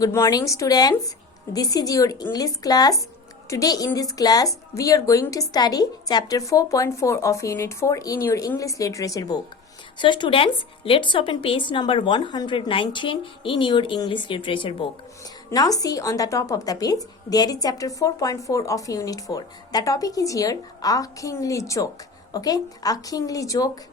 Good morning, students. This is your English class. Today in this class, we are going to study chapter 4.4 of Unit 4 in your English literature book. So students, let's open page number 119 in your English literature book. Now see on the top of the page, there is chapter 4.4 of Unit 4. The topic is here, A Kingly Joke. Okay, A Kingly Joke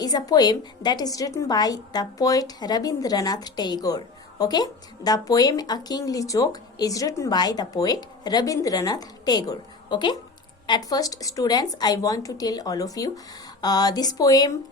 is a poem that is written by the poet Rabindranath Tagore. Okay, the poem A Kingly Joke is written by the poet Rabindranath Tagore. Okay, at first students, I want to tell all of you, this poem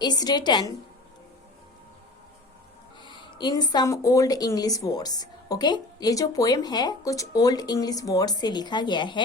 is written in some old English words. Okay ये जो poem है कुछ old English word से लिखा गया है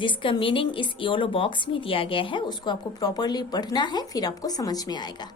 जिसका meaning इस येलो बॉक्स में दिया गया है. उसको आपको प्रॉपरली पढ़ना है, फिर आपको समझ में आएगा.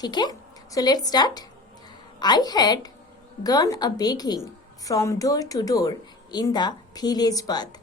ठीक है, so let's start. I had gone a begging from door to door in the village path,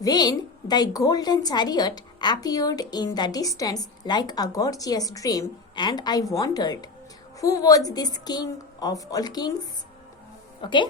when thy golden chariot appeared in the distance like a gorgeous dream, and I wondered, who was this king of all kings? Okay,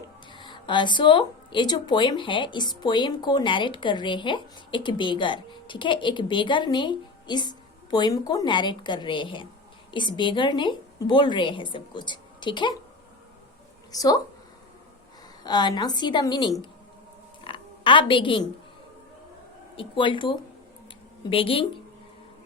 so ये जो poem है, इस poem को narrate कर रहे हैं एक बेगर. ठीक है, एक बेगर ने इस पोएम को नैरेट कर रहे हैं. इस बेगर ने बोल रहे हैं सब कुछ. ठीक है, so now see the meaning. A begging equal to begging,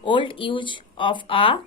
old use of a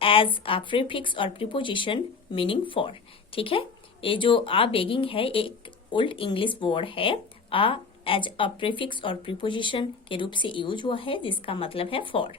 as a prefix or preposition meaning for. ठीक है, ये जो a begging है एक ओल्ड इंग्लिश वर्ड है. a एज अ प्रीफिक्स और प्रीपोजिशन के रूप से यूज हुआ है जिसका मतलब है फॉर.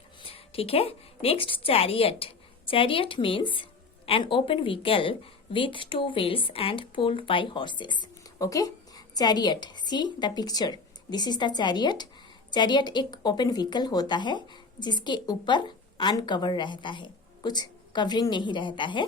ठीक है, next chariot. Chariot means an open vehicle with two wheels and pulled by horses. Okay, chariot, see the picture, this is the chariot. chariot एक open vehicle होता है जिसके ऊपर अनकवर रहता है, कुछ कवरिंग नहीं रहता है,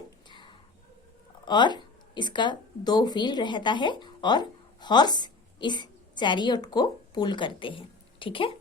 और इसका दो व्हील रहता है और हॉर्स इस चैरियट को पुल करते हैं. ठीक है,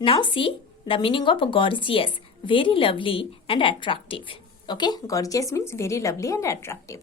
now see the meaning of gorgeous, very lovely and attractive. Okay, gorgeous means very lovely and attractive.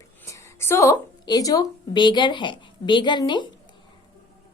So ये जो बेगर है, बेगर ने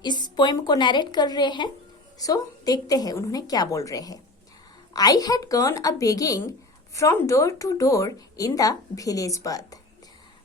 इस पोएम को नैरेट कर रहे हैं. सो देखते हैं उन्होंने क्या बोल रहे हैं. I had gone a begging from door to door in the village path.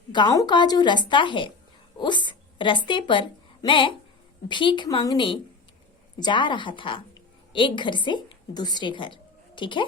गांव का जो रास्ता है उस रास्ते पर मैं भीख मांगने जा रहा था, एक घर से दूसरे घर. ठीक है,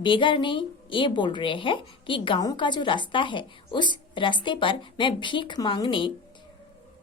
बेगर ने ये बोल रहे हैं कि गांव का जो रास्ता है उस रास्ते पर मैं भीख मांगने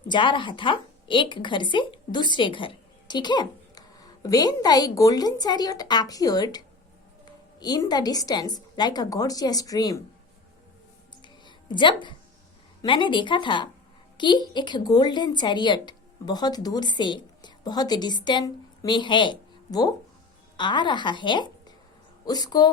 जा रहा था, एक घर से दूसरे घर. ठीक है, when thy golden chariot appeared in the distance like a gorgeous dream. जब मैंने देखा था कि एक गोल्डन चैरियट बहुत दूर से, बहुत डिस्टेंस में है, वो आ रहा है, उसको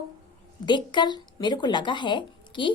देखकर मेरे को लगा है कि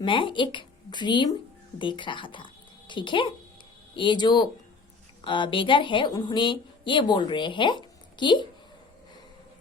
मैं एक ड्रीम देख रहा था. ठीक है, ये जो बेगर है उन्होंने ये बोल रहे हैं कि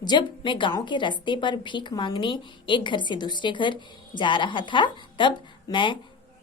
जब मैं गांव के रास्ते पर भीख मांगने एक घर से दूसरे घर जा रहा था, तब मैं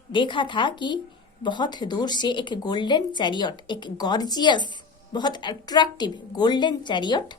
देखा था कि बहुत दूर से एक गोल्डन चैरियट, एक गॉर्जियस, बहुत अट्रैक्टिव गोल्डन चैरियट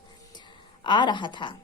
आ रहा था,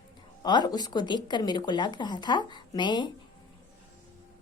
और उसको देखकर मेरे को लग रहा था मैं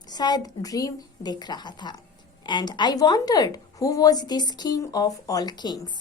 शायद ड्रीम देख रहा था. And I wandered who was this king of all Kings.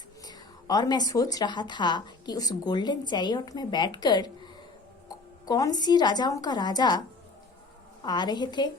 और मैं सोच रहा था कि उस गोल्डन चैरियट में बैठकर कौन सी राजाओं का राजा आ रहे थे,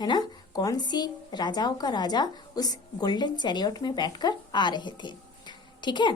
है ना, कौन सी राजाओं का राजा उस गोल्डन चैरियट में बैठकर आ रहे थे. ठीक है,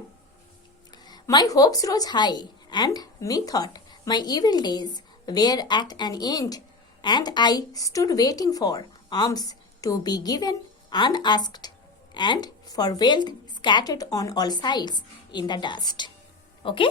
my hopes rose high and me thought my evil days were at an end, and I stood waiting for alms to be given unasked, and for wealth scattered on all sides in the dust. Okay,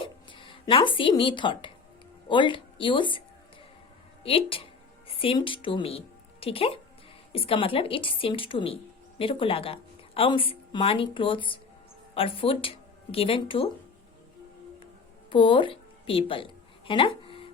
now see me thought, old use it seemed to me. ठीक है, इसका मतलब it seemed to me, मेरे को लगा. alms money, clothes और food given to poor people, है ना,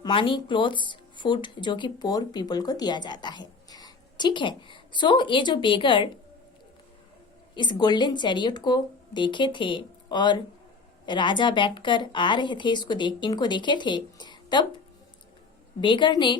मनी, क्लोथ्स, फूड जो कि पोर पीपल को दिया जाता है. ठीक है, सो ये जो बेगर इस गोल्डन चैरियट को देखे थे और राजा बैठकर आ रहे थे, इनको देखे थे, तब बेगर ने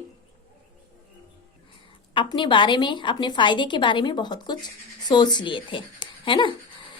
अपने बारे में, अपने फायदे के बारे में बहुत कुछ सोच लिए थे, है ना।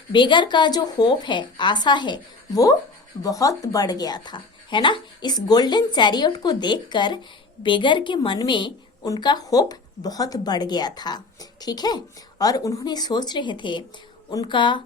बेगर का जो होप है, आशा है, वो बहुत बढ़ गया था, है ना। इस गोल्डन चैरियट को देखकर बेगर के मन में उनका होप बहुत बढ़ गया था, ठीक है। और उन्होंने सोच रहे थे उनका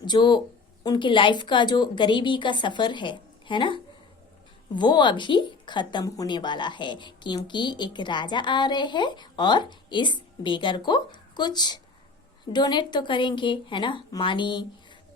जो उनकी लाइफ का जो गरीबी का सफर है ना, वो अभी खत्म होने वाला है, क्योंकि एक राजा आ रहे हैं और इस बेगर को कुछ डोनेट तो करेंगे, है ना, मनी,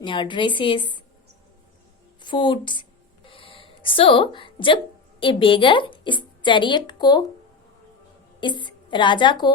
ड्रेसेस, फूड्स। सो जब ये बेगर इस चैरियट को, इस राजा को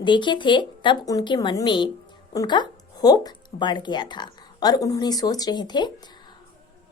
देखे थे, तब उनके मन में उनका होप बढ़ गया था और उन्होंने सोच रहे थे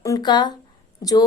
उनका जो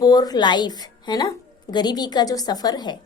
पोर लाइफ है ना, गरीबी का जो सफर है,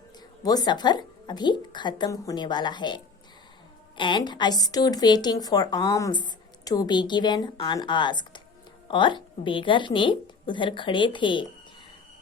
वो सफर अभी खत्म होने वाला है। And I stood waiting for arms to be given unasked. और बेगर ने उधर खड़े थे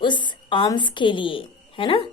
उस आर्म्स के लिए, है ना,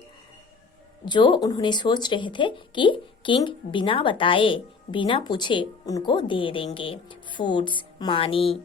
जो उन्होंने सोच रहे थे कि किंग बिना बताए, बिना पूछे उनको दे देंगे, फूड्स, मनी,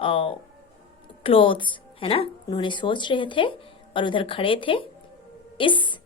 क्लोथ्स, है ना। उन्होंने सोच रहे थे और उधर खड़े थे इस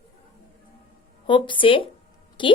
होप से कि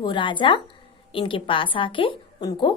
वो राजा इनके पास आके उनको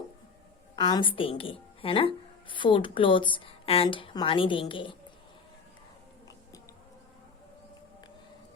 आर्म्स देंगे, है ना, फूड, क्लोथ्स एंड मनी देंगे।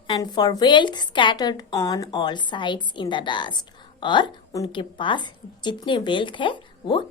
And for wealth scattered on all sides in the dust. और उनके पास जितने वेल्थ है वो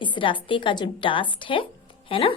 इस रास्ते का जो डस्ट है ना,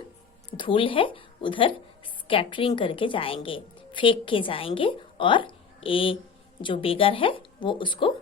धूल है, उधर स्कैटरिंग करके जाएंगे, फेंक के जाएंगे, और ये जो बेगर है वो उसको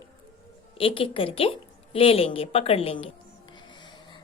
एक एक करके ले लेंगे, पकड़ लेंगे।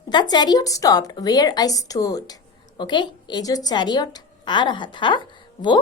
The chariot stopped where I stood. Okay, ये जो चैरियट आ रहा था वो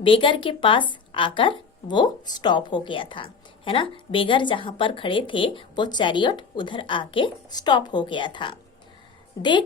बेगर के पास आकर वो स्टॉप हो गया था, है ना। बेगर जहां पर खड़े थे वो चैरियट उधर आके स्टॉप हो गया था। दे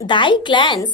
Thy glance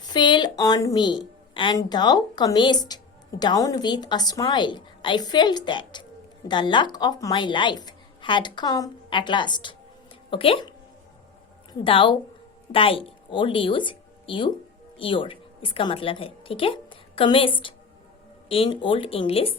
fell on me, and thou comest down with a smile. I felt that the luck of my life had come at last. Okay? Thou, thy, old use, you, your. इसका मतलब है, ठीक है। Comest in Old English,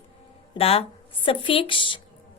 the suffix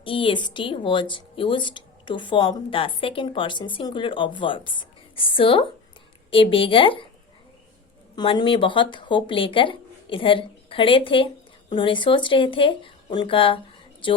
est was used to form the second person singular of verbs. So, ए बेगर मन में बहुत hope लेकर इधर खड़े थे। उन्होंने सोच रहे थे उनका जो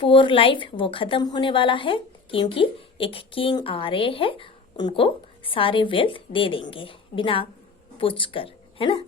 पुअर लाइफ वो खत्म होने वाला है, क्योंकि एक किंग आ रहे हैं, उनको सारे वेल्थ दे देंगे बिना पूछकर, है ना,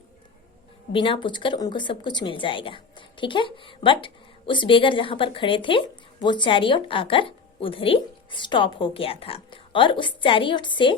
बिना पूछकर उनको सब कुछ मिल जाएगा, ठीक है। बट उस बेगर जहां पर खड़े थे वो चैरियट आकर उधर ही स्टॉप हो गया था, और उस चैरियट से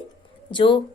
जो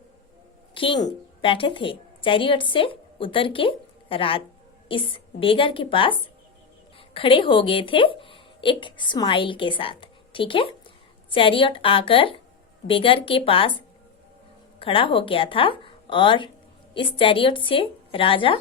किंग बैठे थे, चैरियट से उतर के इस बेगर के पास खड़े हो गए थे एक स्माइल के साथ, ठीक है। चैरियट आकर बेगर के पास खड़ा हो गया था और इस चैरियट से राजा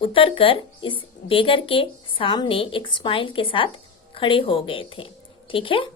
उतरकर इस बेगर के सामने एक स्माइल के साथ खड़े हो गए थे, ठीक है।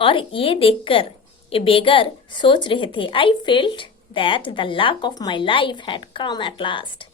और ये देखकर ये बेगर सोच रहे थे, I felt that the luck of my life had come at last.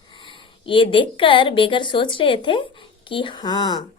ये देखकर बेगर सोच रहे थे कि हाँ,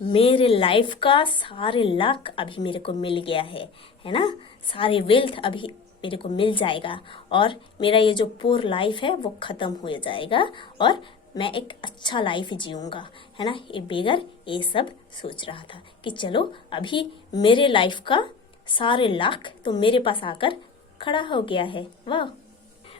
मेरे लाइफ का सारे लक अभी मेरे को मिल गया है ना, सारे वेल्थ अभी मेरे को मिल जाएगा और मेरा ये जो पुअर लाइफ है वो खत्म हो जाएगा और मैं एक अच्छा लाइफ जीऊंगा, है ना। ये बेगर ये सब सोच रहा था कि चलो अभी मेरे लाइफ का सारे लक तो मेरे पास आकर खड़ा हो गया है। वाह,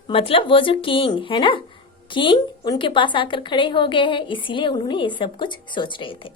मतलब वो जो किंग है ना, किंग उनके पास आकर खड़े हो गए हैं, इसीलिए उन्होंने ये सब कुछ सोच रहे थे।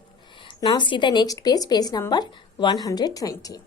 Now see the next page, page number 120।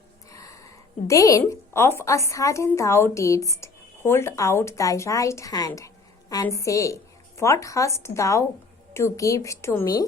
Then of a sudden thou didst hold out thy right hand and say, What hast thou to give to me?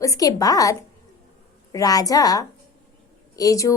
उसके बाद राजा ये जो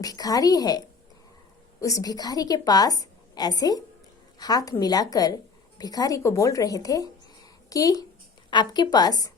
भिखारी है उस भिखारी के पास ऐसे हाथ मिलाकर भिखारी को बोल रहे थे कि आपके पास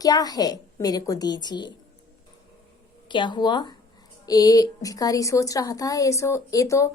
क्या है, मेरे को दीजिए। क्या हुआ, ये भिखारी सोच रहा था ये तो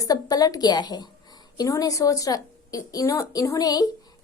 सब पलट गया है। इन्होंने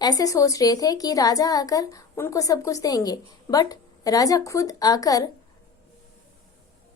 ऐसे सोच रहे थे कि राजा आकर उनको सब कुछ देंगे, बट राजा खुद आकर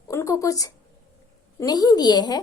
उनको कुछ नहीं दिए हैं,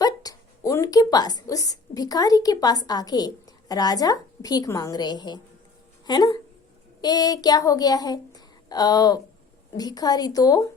बट उनके पास, उस भिखारी के पास आके राजा भीख मांग रहे हैं, है ना। ये क्या हो गया है, भिखारी तो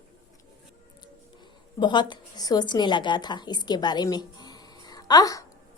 बहुत सोचने लगा था इसके बारे में।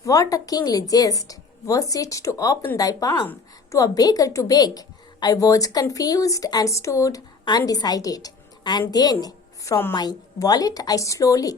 What a kingly jest was it to open thy palm to a beggar to beg. I was confused and stood undecided. And then from my wallet I slowly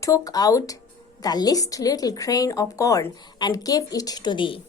took out the least little grain of corn and gave it to thee.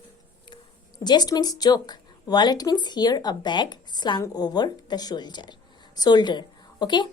Jest means joke. Wallet means here a bag slung over the shoulder. Okay?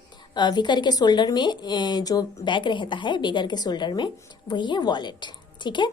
भिखारी के shoulder में जो bag रहता है, बेगर के shoulder में, वही है वॉलेट। ठीक है,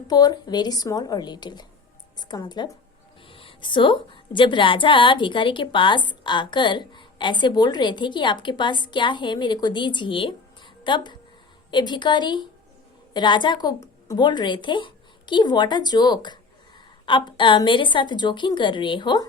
पोर, वेरी स्मॉल और लिटिल, इसका मतलब। जब राजा भिखारी के पास आकर ऐसे बोल रहे थे कि आपके पास क्या है, मेरे को दीजिए, तब ये भिखारी राजा को बोल रहे थे कि व्हाट अ जोक, आप मेरे साथ जोकिंग कर रहे हो।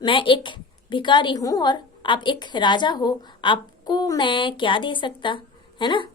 मैं एक भिखारी हूं और आप एक राजा हो, आपको मैं क्या दे सकता, है ना।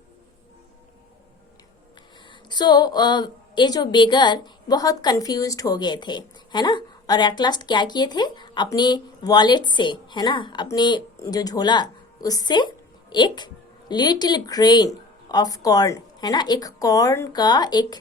ये जो बेगर बहुत कंफ्यूज्ड हो गए थे, है ना, और एट लास्ट क्या किए थे, अपने वॉलेट से, है ना, अपने जो झोला उससे एक लिटिल ग्रेन ऑफ कॉर्न, है ना, एक कॉर्न का एक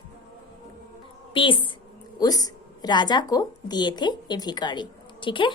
पीस उस राजा को दिए थे ये भिखारी। ठीक है,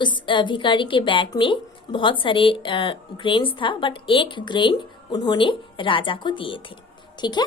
उस भिखारी के बैग में बहुत सारे ग्रेन्स था, बट एक ग्रेन उन्होंने राजा को दिए थे। ठीक है,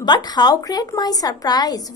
but how great my surprise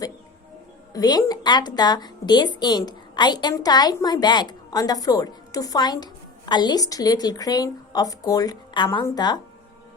when at the day's end I emptied my bag on the floor to find a least little grain of gold among the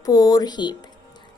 poor heap.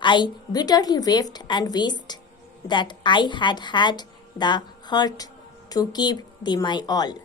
I bitterly wept and wished that I had had the heart to give thee my all.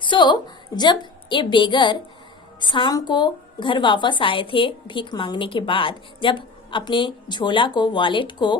जब ये बेगर शाम को घर वापस आए थे भीख मांगने के बाद, जब अपने झोला को, वॉलेट को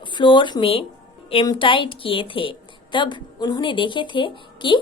फ्लोर में एम्प्टाइड किए थे, तब उन्होंने देखे थे कि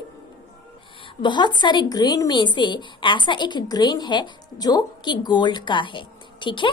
बहुत सारे ग्रेन में से ऐसा एक ग्रेन है जो कि गोल्ड का है। ठीक है,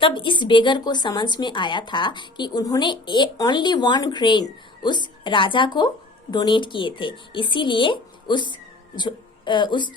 तब इस बेगर को समझ में आया था कि उन्होंने ओनली वन ग्रेन उस राजा को डोनेट किए थे, इसीलिए उस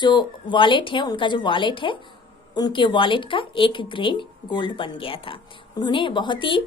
जो वॉलेट है, उनका जो वॉलेट है, उनके वॉलेट का एक ग्रेन गोल्ड बन गया था। उन्होंने बहुत ही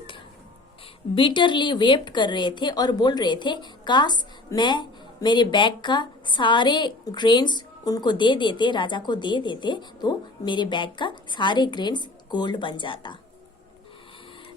बिटरली वेप्ट कर रहे थे और बोल रहे थे, काश मैं मेरे बैग का सारे ग्रेन्स उनको दे देते, राजा को दे देते, तो मेरे बैग का सारे ग्रेन्स गोल्ड बन जाता।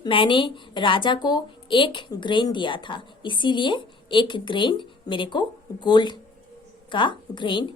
मैंने राजा को एक ग्रेन दिया था, इसीलिए एक ग्रेन मेरे को गोल्ड का ग्रेन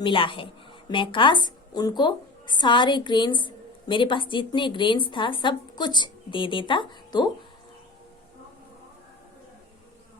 मिला है। मैं काश उनको सारे ग्रेन्स, मेरे पास जितने ग्रेन्स था सब कुछ दे देता, तो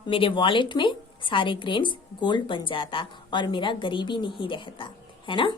मेरे वॉलेट में सारे ग्रेन्स गोल्ड बन जाता और मेरा गरीबी नहीं रहता, है ना।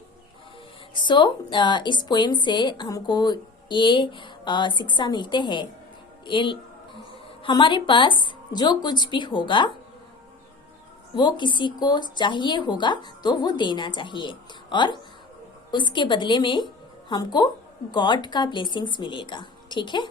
इस पोएम से हमको ये शिक्षा मिलते हैं, हमारे पास जो कुछ भी होगा वो किसी को चाहिए होगा तो वो देना चाहिए, और उसके बदले में हमको गॉड का ब्लेसिंग्स मिलेगा। ठीक है,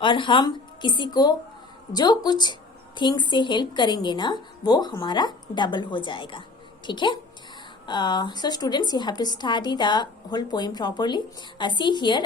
और हम किसी को जो कुछ थिंग्स से हेल्प करेंगे ना, वो हमारा डबल हो जाएगा। ठीक है, so students, you have to study the whole poem properly. See here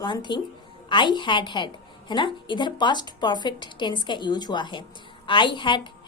one thing, I had, है ना, इधर पास्ट परफेक्ट टेंस का यूज हुआ है। I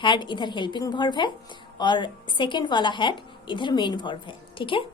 had इधर हेल्पिंग वर्ब है और सेकेंड वाला had इधर मेन वर्ब है। ठीक है,